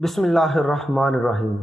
بسم اللہ الرحمن الرحیم۔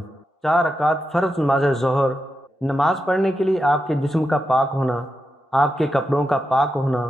4 رکعت فرض نماز ظہر۔ نماز پڑھنے کے لیے آپ کے جسم کا پاک ہونا، آپ کے کپڑوں کا پاک ہونا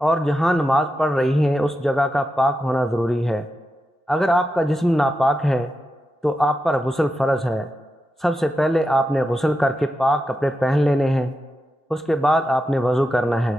اور جہاں نماز پڑھ رہی ہیں اس جگہ کا پاک ہونا ضروری ہے۔ اگر آپ کا جسم ناپاک ہے تو آپ پر غسل فرض ہے۔ سب سے پہلے آپ نے غسل کر کے پاک کپڑے پہن لینے ہیں، اس کے بعد آپ نے وضو کرنا ہے۔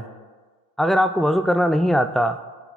اگر آپ کو وضو کرنا نہیں آتا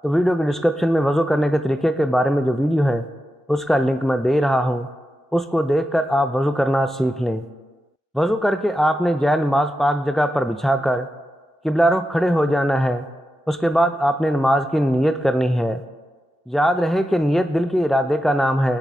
تو ویڈیو کے ڈسکرپشن میں وضو کرنے کے طریقے کے بارے میں جو ویڈیو ہے اس کا لنک میں دے رہا ہوں، اس کو دیکھ کر آپ وضو کرنا سیکھ لیں۔ وضو کر کے آپ نے جائے نماز پاک جگہ پر بچھا کر قبلہ رخ کھڑے ہو جانا ہے۔ اس کے بعد آپ نے نماز کی نیت کرنی ہے۔ یاد رہے کہ نیت دل کے ارادے کا نام ہے،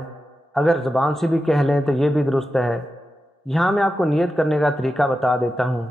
اگر زبان سے بھی کہہ لیں تو یہ بھی درست ہے۔ یہاں میں آپ کو نیت کرنے کا طریقہ بتا دیتا ہوں۔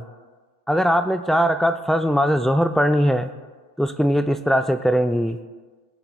اگر آپ نے 4 رکعت فرض نماز ظہر پڑھنی ہے تو اس کی نیت اس طرح سے کریں گی۔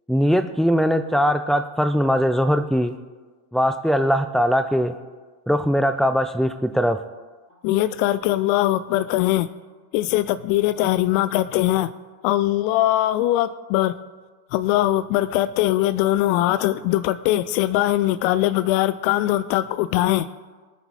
نیت کی میں نے 4 رکعت فرض نماز ظہر کی واسطے اللہ تعالیٰ کے، رخ میرا کعبہ شریف کی طرف۔ نیت کر کے اللہ اکبر کہیں، اسے تکبیر تحریمہ کہتے ہیں۔ اللہ اکبر، اللہ اکبر کہتے ہوئے دونوں ہاتھ دوپٹے سے باہر نکالے بغیر کاندھوں تک اٹھائیں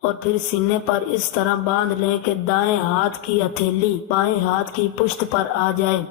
اور پھر سینے پر اس طرح باندھ لیں کہ دائیں ہاتھ کی ہتھیلی بائیں ہاتھ کی پشت پر آ جائے۔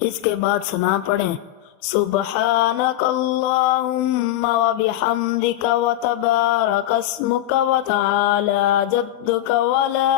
اس کے بعد ثنا پڑھیں، سبحانک اللہم وبحمدک وتبارک اسمک وتعالی جدک ولا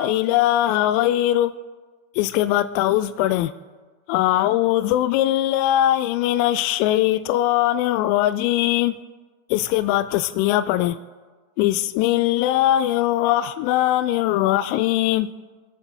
الہ غیرک۔ اس کے بعد تعوذ پڑھیں، اعوذ باللہ من الشیطان الرجیم۔ اس کے بعد تسمیہ پڑھیں، بسم اللہ الرحمن الرحیم۔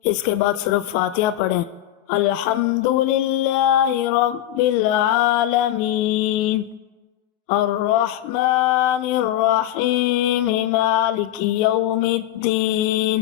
اس کے بعد سورۃ فاتحہ پڑھیں، الحمد للہ رب العالمین الرحمن الرحیم مالک یوم الدین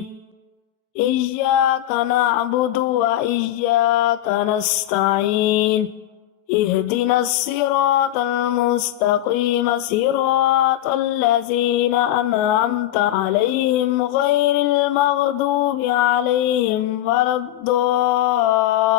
ایاک نعبد و ایاک نستعین اہدنا الصراط المستقیم صراط الذین انعمت علیہم غیر المغضوب علیہم ولا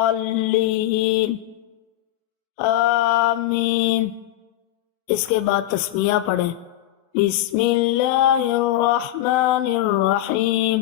الضالین آمین۔ اس کے بعد تسمیہ پڑھیں، بسم اللہ الرحمن الرحیم۔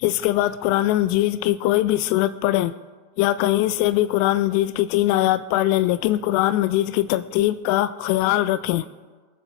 اس کے بعد قرآن مجید کی کوئی بھی سورت پڑھیں یا کہیں سے بھی قرآن مجید کی 3 آیات پڑھ لیں، لیکن قرآن مجید کی ترتیب کا خیال رکھیں۔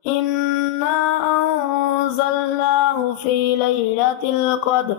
اِنَّا أَنزَلْنَاهُ فِي لَيْلَةِ الْقَدْرِ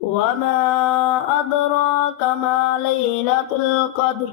وَمَا أَدْرَاكَ مَا لَيْلَةُ الْقَدْرِ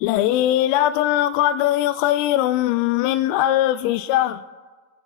لَيْلَةُ الْقَدْرِ خَيْرٌ مِّنْ أَلْفِ شَهْرٍ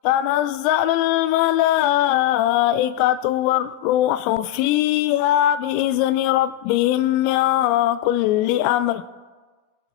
تنزل الملائكة والروح فيها بإذن ربهم من كل أمر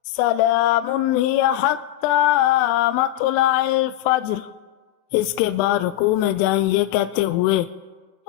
سلام هي حتى مطلع الفجر۔ اس کے بعد رکوع میں جائیں یہ کہتے ہوئے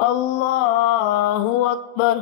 اللہ اکبر۔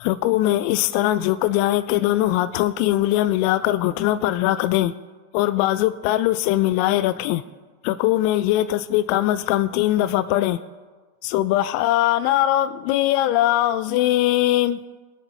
رکوع میں اس طرح جھک جائیں کہ دونوں ہاتھوں کی انگلیاں ملا کر گھٹنوں پر رکھ دیں اور بازو پہلو سے ملائے رکھیں۔ رکوع میں یہ تسبیح کم از کم 3 دفعہ پڑھیں، سبحان ربی العظیم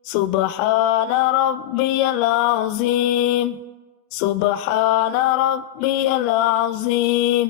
سبحان ربی العظیم سبحان ربی العظیم۔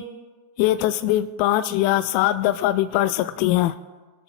یہ تسبیح 5 یا 7 دفعہ بھی پڑھ سکتی ہیں۔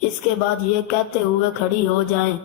اس کے بعد یہ کہتے ہوئے کھڑی ہو جائیں،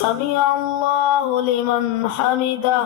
سمیع اللہ لمن حمدہ،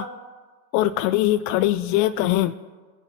اور کھڑی ہی کھڑی یہ کہیں،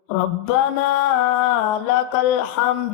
ربنا لک الحمد۔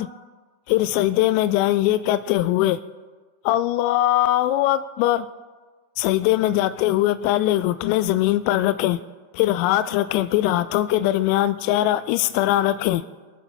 پھر سجدے میں جائیں یہ کہتے ہوئے اللہ اکبر۔ سجدے میں جاتے ہوئے پہلے گھٹنے زمین پر رکھیں، پھر ہاتھ رکھیں، پھر ہاتھوں کے درمیان چہرہ اس طرح رکھیں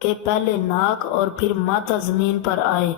کہ پہلے ناک اور پھر ماتھا زمین پر آئے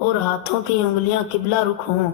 اور ہاتھوں کی انگلیاں قبلہ رخ ہوں،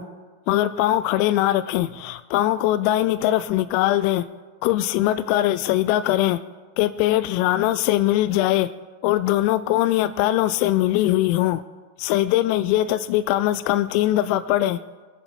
مگر پاؤں کھڑے نہ رکھیں۔ پاؤں کو دائنی طرف نکال دیں، خوب سمٹ کر سجدہ کریں کہ پیٹ رانوں سے مل جائے اور دونوں کونیاں پہلوں سے ملی ہوئی ہوں۔ سجدے میں یہ تسبیح کم از کم 3 دفعہ پڑھیں،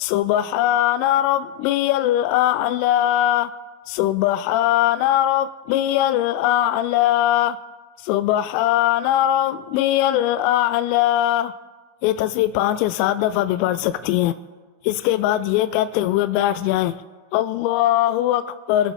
سبحان ربی الاعلی سبحان ربی الاعلی سبحان ربی الاعلی۔ یہ تسبیح 5 یا 7 دفعہ بھی پڑھ سکتی ہیں۔ اس کے بعد یہ کہتے ہوئے بیٹھ جائیں، اللہ اکبر۔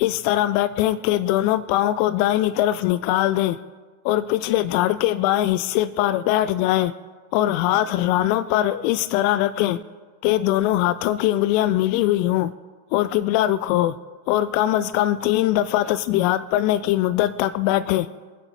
اس طرح بیٹھیں کہ دونوں پاؤں کو دائنی طرف نکال دیں اور پچھلے دھڑ کے بائیں حصے پر بیٹھ جائیں اور ہاتھ رانوں پر اس طرح رکھیں کہ دونوں ہاتھوں کی انگلیاں ملی ہوئی ہوں اور قبلہ رخ ہو، اور کم از کم 3 دفعہ تسبیحات پڑھنے کی مدت تک بیٹھے،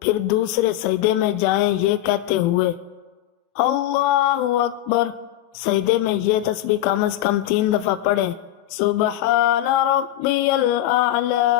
پھر دوسرے سجدے میں جائیں یہ کہتے ہوئے اللہ اکبر۔ سجدے میں یہ تسبیح کم از کم 3 دفعہ پڑھیں، سبحان ربی الاعلی،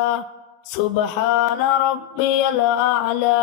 سبحان ربی الاعلی،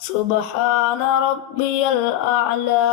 سبحان ربی الاعلی۔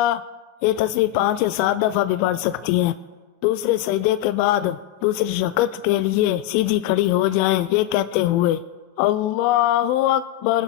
یہ تسبیح 5 یا 7 دفعہ بھی پڑھ سکتی ہیں۔ دوسرے سجدے کے بعد دوسری رکعت کے لیے سیدھی کھڑی ہو جائیں یہ کہتے ہوئے اللہ اکبر۔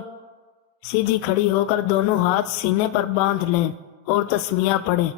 سیدھی کھڑی ہو کر دونوں ہاتھ سینے پر باندھ لیں اور تسمیہ پڑھیں،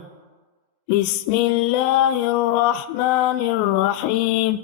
بسم اللہ الرحمن الرحیم۔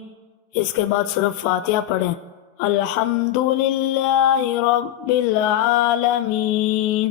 اس کے بعد سورہ فاتحہ پڑھیں، الحمد للہ رب العالمین،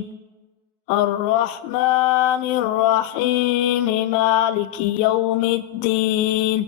الرحمن الرحیم، مالک یوم الدین،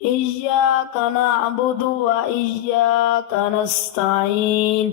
ایاک نعبد و ایاک نستعین،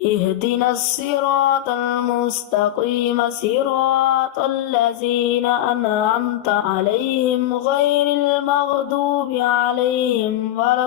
اہدنا الصراط المستقیم، صراط الذین انعمت علیہم غیر المغضوب علیہم ولا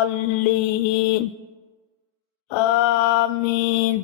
الضالین، آمین۔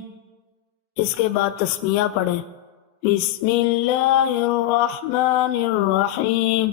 اس کے بعد تسمیہ پڑھیں، بسم اللہ الرحمن الرحیم۔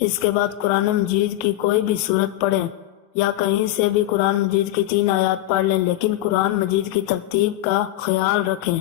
اس کے بعد قرآن مجید کی کوئی بھی سورت پڑھیں یا کہیں سے بھی قرآن مجید کی 3 آیات پڑھ لیں، لیکن قرآن مجید کی ترتیب کا خیال رکھیں۔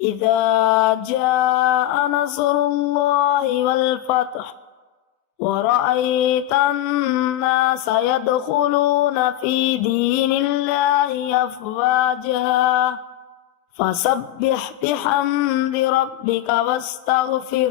اذا جاء نصر اللہ والفتح ورأيت الناس يدخلون في دين الله أفواجا فسبح بحمد ربك واستغفر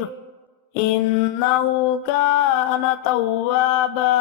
إنه كان توابا۔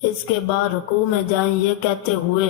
اس کے بعد رکوع میں جائیں یہ کہتے ہوئے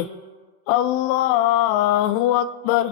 اللہ اکبر۔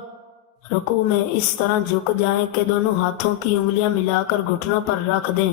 رکوع میں اس طرح جھک جائیں کہ دونوں ہاتھوں کی انگلیاں ملا کر گھٹنوں پر رکھ دیں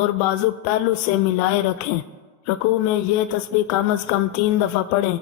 اور بازو پہلو سے ملائے رکھیں۔ رکوع میں یہ تسبیح کم از کم 3 دفعہ پڑھیں،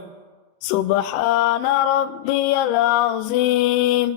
سبحان ربی العظیم،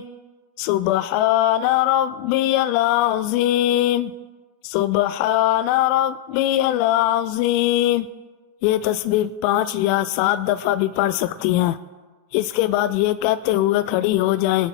سبحان ربی العظیم، سبحان ربی العظیم۔ یہ تسبیح 5 یا 7 دفعہ بھی پڑھ سکتی ہیں۔ اس کے بعد یہ کہتے ہوئے کھڑی ہو جائیں،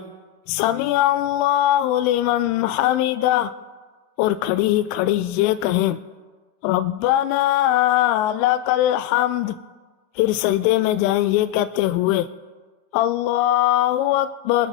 سمیع اللہ لمن حمدہ، اور کھڑی ہی کھڑی یہ کہیں، ربنا لک الحمد۔ پھر سجدے میں جائیں یہ کہتے ہوئے اللہ اکبر۔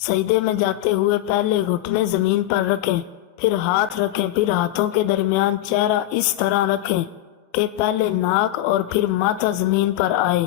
سجدے میں جاتے ہوئے پہلے گھٹنے زمین پر رکھیں، پھر ہاتھ رکھیں، پھر ہاتھوں کے درمیان چہرہ اس طرح رکھیں کہ پہلے ناک اور پھر ماتھا زمین پر آئے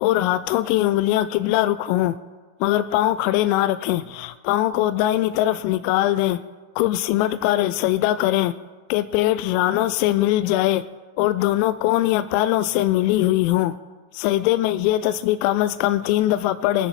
اور ہاتھوں کی انگلیاں قبلہ رخ ہوں، مگر پاؤں کھڑے نہ رکھیں۔ پاؤں کو دائنی طرف نکال دیں، خوب سمٹ کر سجدہ کریں کہ پیٹ رانوں سے مل جائے اور دونوں کونیاں پہلوں سے ملی ہوئی ہوں۔ سجدے میں یہ تسبیح کم از کم 3 دفعہ پڑھیں،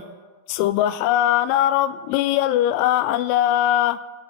سبحان ربی الاعلی،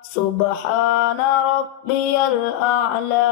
سبحان ربی الاعلی،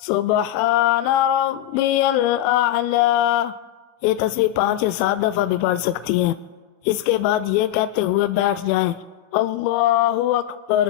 سبحان ربی الاعلی۔ یہ تسبیح 5 یا 7 دفعہ بھی پڑھ سکتی ہیں۔ اس کے بعد یہ کہتے ہوئے بیٹھ جائیں، اللہ اکبر۔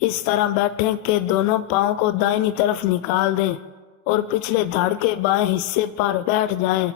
اس طرح بیٹھیں کہ دونوں پاؤں کو دائنی طرف نکال دیں اور پچھلے دھڑ کے بائیں حصے پر بیٹھ جائیں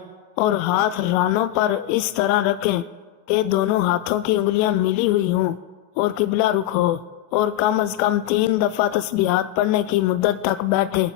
اور ہاتھ رانوں پر اس طرح رکھیں کہ دونوں ہاتھوں کی انگلیاں ملی ہوئی ہوں اور قبلہ رخ ہو، اور کم از کم 3 دفعہ تسبیحات پڑھنے کی مدت تک بیٹھے،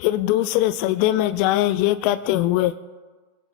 پھر دوسرے سجدے میں جائیں یہ کہتے ہوئے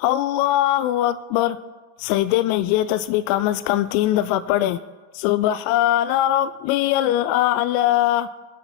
اللہ اکبر۔ سجدے میں یہ تسبیح کم از کم 3 دفعہ پڑھیں، سبحان ربی الاعلی،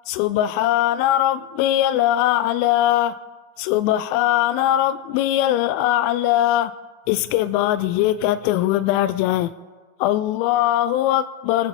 سبحان ربی الاعلی، سبحان ربی الاعلی۔ اس کے بعد یہ کہتے ہوئے بیٹھ جائیں، اللہ اکبر۔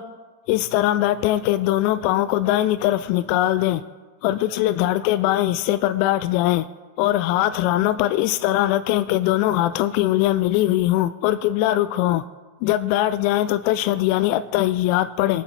اس طرح بیٹھیں کہ دونوں پاؤں کو دائنی طرف نکال دیں اور پچھلے دھڑ کے بائیں حصے پر بیٹھ جائیں اور ہاتھ رانوں پر اس طرح رکھیں کہ دونوں ہاتھوں کی انگلیاں ملی ہوئی ہوں اور قبلہ رخ ہوں۔ جب بیٹھ جائیں تو تشہد یعنی التحیات پڑھیں۔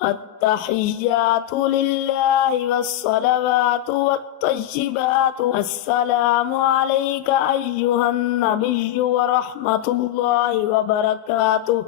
التحیات للہ والصلوات والطیبات السلام علیک ایہا النبی ورحمۃ اللہ وبرکاتہ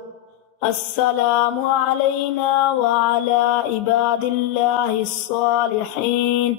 السلام علینا وعلی عباد اللہ الصالحین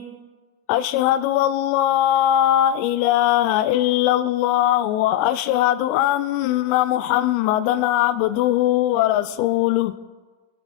اشہد ان لا الہ الا اللہ واشہد ان محمدا عبدہ ورسولہ۔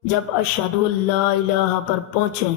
جب اشہد ان لا الہ پر پہنچیں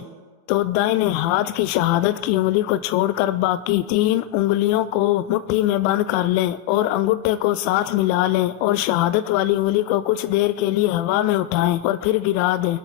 تو دائیں ہاتھ کی شہادت کی انگلی کو چھوڑ کر باقی 3 انگلیوں کو مٹھی میں بند کر لیں اور انگوٹھے کو ساتھ ملا لیں اور شہادت والی انگلی کو کچھ دیر کے لیے ہوا میں اٹھائیں اور پھر گرا دیں۔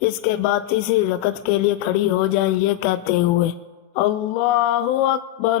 اس کے بعد تیسری رکعت کے لیے کھڑی ہو جائیں یہ کہتے ہوئے اللہ اکبر۔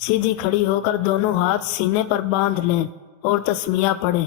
سیدھی کھڑی ہو کر دونوں ہاتھ سینے پر باندھ لیں اور تسمیہ پڑھیں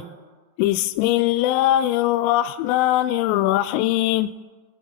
بسم اللہ الرحمن الرحیم۔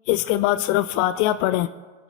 اس کے بعد سورہ فاتحہ پڑھیں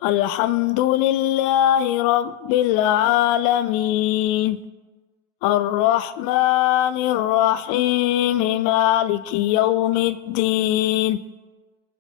الحمد للہ رب العالمین الرحمن الرحیم مالک یوم الدین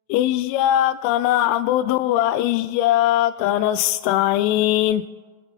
ایاک نعبد و ایاک نستعین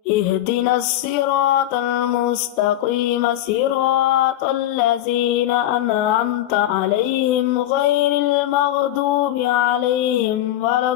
اہدنا الصراط المستقیم صراط الذین انعمت علیہم غیر المغضوب علیہم ولا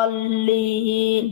الضالین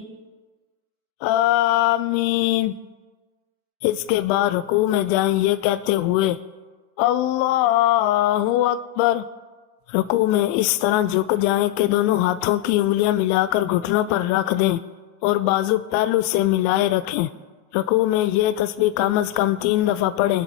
آمین۔ اس کے بعد رکوع میں جائیں یہ کہتے ہوئے اللہ اکبر۔ رکوع میں اس طرح جھک جائیں کہ دونوں ہاتھوں کی انگلیاں ملا کر گھٹنوں پر رکھ دیں اور بازو پہلو سے ملائے رکھیں۔ رکوع میں یہ تسبیح کم از کم 3 دفعہ پڑھیں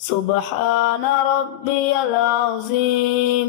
سبحان ربی العظیم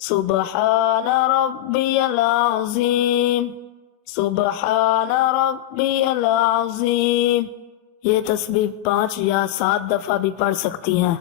سبحان ربی العظیم سبحان ربی العظیم۔ یہ تسبیح 5 یا 7 دفعہ بھی پڑھ سکتی ہیں۔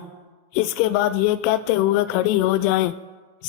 اس کے بعد یہ کہتے ہوئے کھڑی ہو جائیں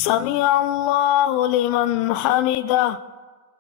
سمیع اللہ لمن حمدہ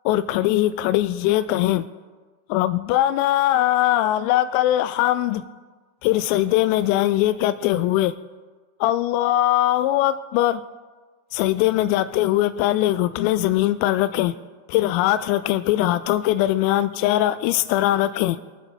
اور کھڑی ہی کھڑی یہ کہیں ربنا لک الحمد۔ پھر سجدے میں جائیں یہ کہتے ہوئے اللہ اکبر۔ سجدے میں جاتے ہوئے پہلے گھٹنے زمین پر رکھیں، پھر ہاتھ رکھیں، پھر ہاتھوں کے درمیان چہرہ اس طرح رکھیں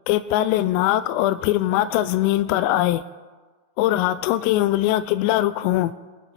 کہ پہلے ناک اور پھر ماتھا زمین پر آئے اور ہاتھوں کی انگلیاں قبلہ رخ ہوں،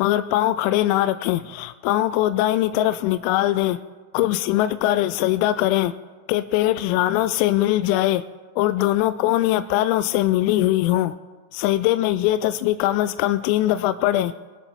مگر پاؤں کھڑے نہ رکھیں۔ پاؤں کو دائنی طرف نکال دیں، خوب سمٹ کر سجدہ کریں کہ پیٹ رانوں سے مل جائے اور دونوں کونیاں پہلوں سے ملی ہوئی ہوں۔ سجدے میں یہ تسبیح کم از کم 3 دفعہ پڑھیں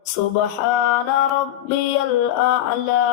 سبحان ربی الاعلی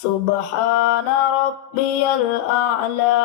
سبحان ربی الاعلی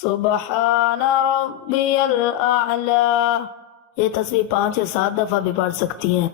سبحان ربی الاعلی۔ یہ تسبیح 5 یا 7 دفعہ بھی پڑھ سکتی ہیں۔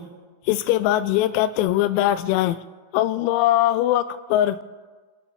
اس کے بعد یہ کہتے ہوئے بیٹھ جائیں اللہ اکبر۔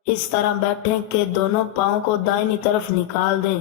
اس طرح بیٹھیں کہ دونوں پاؤں کو دائنی طرف نکال دیں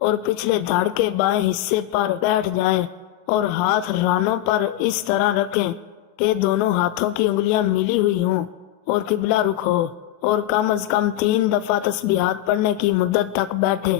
اور پچھلے دھڑ کے بائیں حصے پر بیٹھ جائیں اور ہاتھ رانوں پر اس طرح رکھیں کہ دونوں ہاتھوں کی انگلیاں ملی ہوئی ہوں اور قبلہ رخ ہو، اور کم از کم 3 دفعہ تسبیحات پڑھنے کی مدت تک بیٹھے۔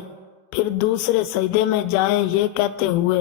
پھر دوسرے سجدے میں جائیں یہ کہتے ہوئے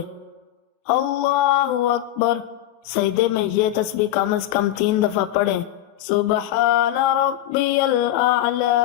اللہ اکبر۔ سجدے میں یہ تسبیح کم از کم 3 دفعہ پڑھیں سبحان ربی الاعلی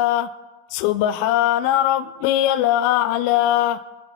سبحان ربی الاعلی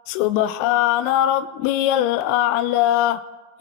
سبحان ربی الاعلی۔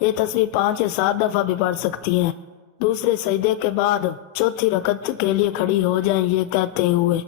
یہ تسبیح 5 یا 7 دفعہ بھی پڑھ سکتی ہیں۔ دوسرے سجدے کے بعد چوتھی رکعت کے لیے کھڑی ہو جائیں یہ کہتے ہوئے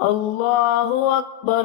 اللہ اکبر۔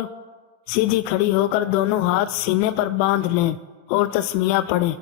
سیدھی کھڑی ہو کر دونوں ہاتھ سینے پر باندھ لیں اور تسمیہ پڑھیں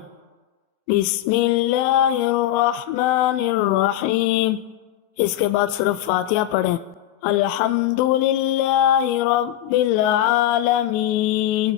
بسم اللہ الرحمن الرحیم۔ اس کے بعد سورہ فاتحہ پڑھیں الحمد للہ رب العالمین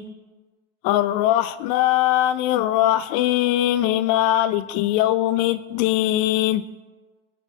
الرحمن الرحیم مالک یوم الدین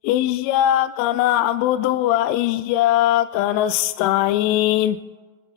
ایاک نعبد و ایاک نستعین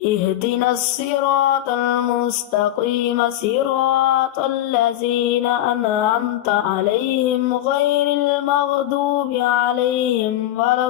اہدنا الصراط المستقیم صراط الذین انعمت علیہم غیر المغضوب علیہم ولا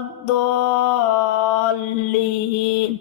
الضالین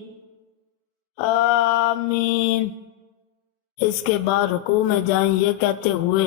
آمین۔ اس کے بعد رکوع میں جائیں یہ کہتے ہوئے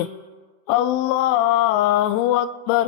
اللہ اکبر۔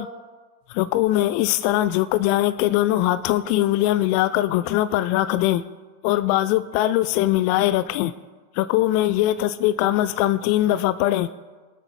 رکوع میں اس طرح جھک جائیں کہ دونوں ہاتھوں کی انگلیاں ملا کر گھٹنوں پر رکھ دیں اور بازو پہلو سے ملائے رکھیں۔ رکوع میں یہ تسبیح کم از کم 3 دفعہ پڑھیں۔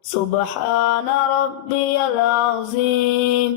سبحان ربی العظیم،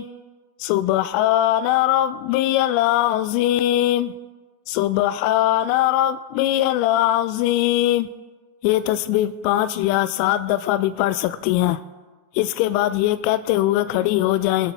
سبحان ربی العظیم، سبحان ربی العظیم۔ یہ تسبیح 5 یا 7 دفعہ بھی پڑھ سکتی ہیں۔ اس کے بعد یہ کہتے ہوئے کھڑی ہو جائیں،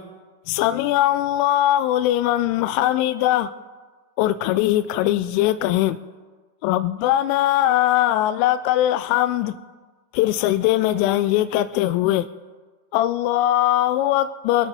سمیع اللہ لمن حمدہ، اور کھڑی ہی کھڑی یہ کہیں، ربنا لک الحمد۔ پھر سجدے میں جائیں یہ کہتے ہوئے، اللہ اکبر۔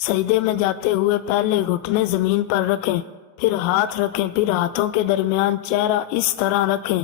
سجدے میں جاتے ہوئے پہلے گھٹنے زمین پر رکھیں، پھر ہاتھ رکھیں، پھر ہاتھوں کے درمیان چہرہ اس طرح رکھیں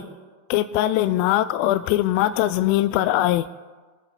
کہ پہلے ناک اور پھر ماتھا زمین پر آئے،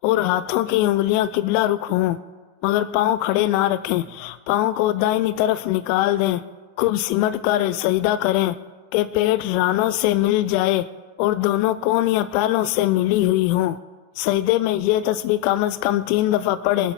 اور ہاتھوں کی انگلیاں قبلہ رخ ہوں، مگر پاؤں کھڑے نہ رکھیں۔ پاؤں کو دائنی طرف نکال دیں، خوب سمٹ کر سجدہ کریں کہ پیٹ رانوں سے مل جائے اور دونوں کونیاں پہلوں سے ملی ہوئی ہوں۔ سجدے میں یہ تسبیح کم از کم 3 دفعہ پڑھیں،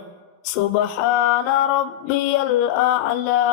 سبحان ربی الاعلی،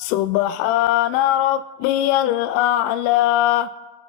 سبحان ربی الاعلی،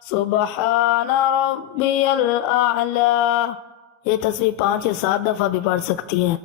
سبحان ربی الاعلی۔ یہ تسبیح 5 یا 7 دفعہ بھی پڑھ سکتی ہے۔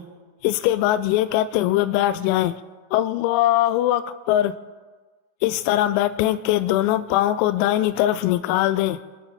اس کے بعد یہ کہتے ہوئے بیٹھ جائیں، اللہ اکبر۔ اس طرح بیٹھیں کہ دونوں پاؤں کو دائنی طرف نکال دیں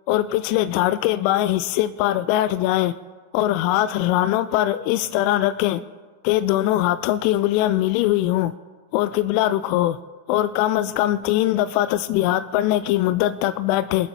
اور پچھلے دھڑ کے بائیں حصے پر بیٹھ جائیں اور ہاتھ رانوں پر اس طرح رکھیں کہ دونوں ہاتھوں کی انگلیاں ملی ہوئی ہوں اور قبلہ رخ ہو، اور کم از کم 3 دفعہ تسبیحات پڑھنے کی مدت تک بیٹھیں۔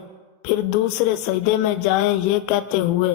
پھر دوسرے سجدے میں جائیں یہ کہتے ہوئے،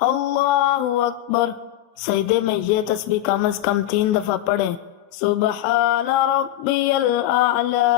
اللہ اکبر۔ سجدے میں یہ تسبیح کم از کم 3 دفعہ پڑھیں، سبحان ربی الاعلی،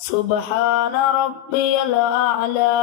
سبحان ربی الاعلی،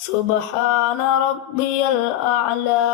سبحان ربی الاعلی۔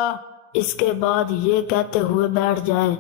اس کے بعد یہ کہتے ہوئے بیٹھ جائیں،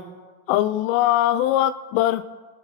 اللہ اکبر۔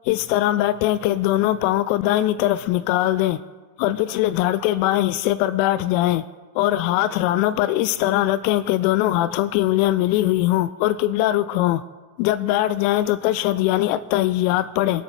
اس طرح بیٹھیں کہ دونوں پاؤں کو دائنی طرف نکال دیں اور پچھلے دھڑ کے بائیں حصے پر بیٹھ جائیں اور ہاتھ رانوں پر اس طرح رکھیں کہ دونوں ہاتھوں کی انگلیاں ملی ہوئی ہوں اور قبلہ رخ ہوں۔ جب بیٹھ جائیں تو تشہد یعنی التحیات پڑھیں،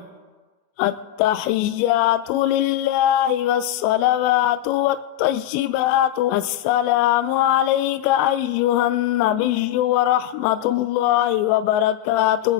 التحیات للہ والصلوات والطیبات، السلام علیک ایہا النبی ورحمۃ اللہ وبرکاتہ،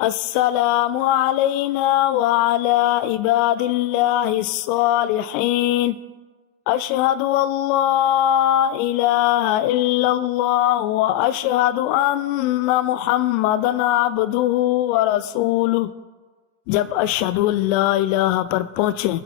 السلام علینا وعلی عباد اللہ الصالحین، اشہد ان لا الہ الا اللہ واشہد ان محمدا عبدہ ورسولہ۔ جب اشہد ان لا الہ پر پہنچیں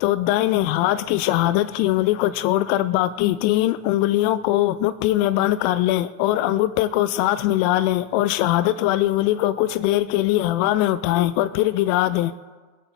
تو دائنے ہاتھ کی شہادت کی انگلی کو چھوڑ کر باقی 3 انگلیوں کو مٹھی میں بند کر لیں اور انگوٹھے کو ساتھ ملا لیں اور شہادت والی انگلی کو کچھ دیر کے لیے ہوا میں اٹھائیں اور پھر گرا دیں۔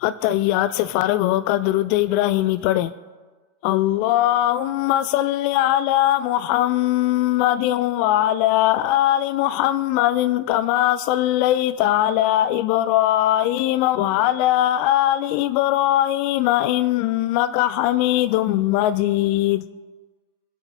التحیات سے فارغ ہو کر درود ابراہیمی پڑھیں، اللہم صلی علی محمد وعلی آل محمد کما صلیت علی ابراہیم وعلی آل ابراہیم انک حمید مجید،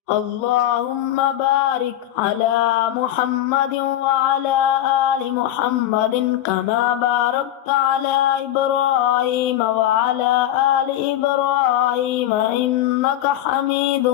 اللہم بارک علی محمد وعلی آل محمد کما بارکت علی ابراہیم وعلی آل ابراہیم انک حمید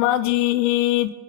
مجید۔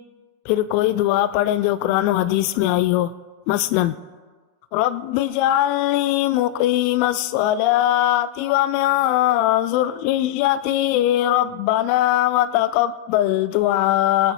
پھر کوئی دعا پڑھیں جو قرآن و حدیث میں آئی ہو، مثلا رب اجعلنی مقیم الصلاة ومن ذریتی ربنا وتقبل دعا،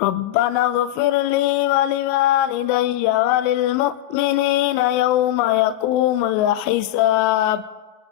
ربنا اغفر لی ولوالدی وللمؤمنین یوم یقوم الحساب۔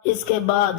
اس کے بعد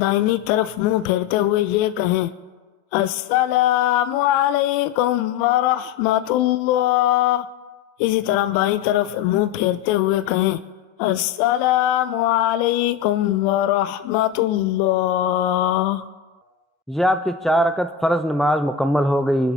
دائنی طرف منہ پھیرتے ہوئے یہ کہیں، السلام علیکم ورحمۃ اللہ۔ اسی طرح بائیں طرف منہ پھیرتے ہوئے کہیں، السلام علیکم ورحمۃ اللہ۔ یہ آپ کی 4 رکعت فرض نماز مکمل ہو گئی۔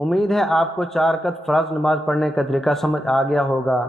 امید ہے آپ کو 4 رکعت فرض نماز پڑھنے کا طریقہ سمجھ آ گیا ہوگا۔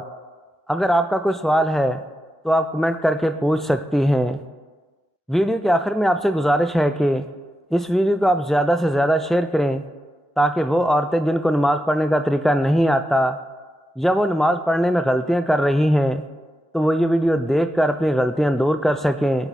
اگر آپ کا کوئی سوال ہے تو آپ کمنٹ کر کے پوچھ سکتی ہیں۔ ویڈیو کے آخر میں آپ سے گزارش ہے کہ اس ویڈیو کو آپ زیادہ سے زیادہ شیئر کریں تاکہ وہ عورتیں جن کو نماز پڑھنے کا طریقہ نہیں آتا یا وہ نماز پڑھنے میں غلطیاں کر رہی ہیں تو وہ یہ ویڈیو دیکھ کر اپنی غلطیاں دور کر سکیں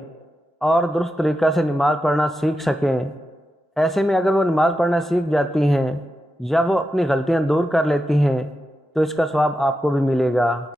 اور درست طریقہ سے نماز پڑھنا سیکھ سکیں۔ ایسے میں اگر وہ نماز پڑھنا سیکھ جاتی ہیں یا وہ اپنی غلطیاں دور کر لیتی ہیں تو اس کا ثواب آپ کو بھی ملے گا۔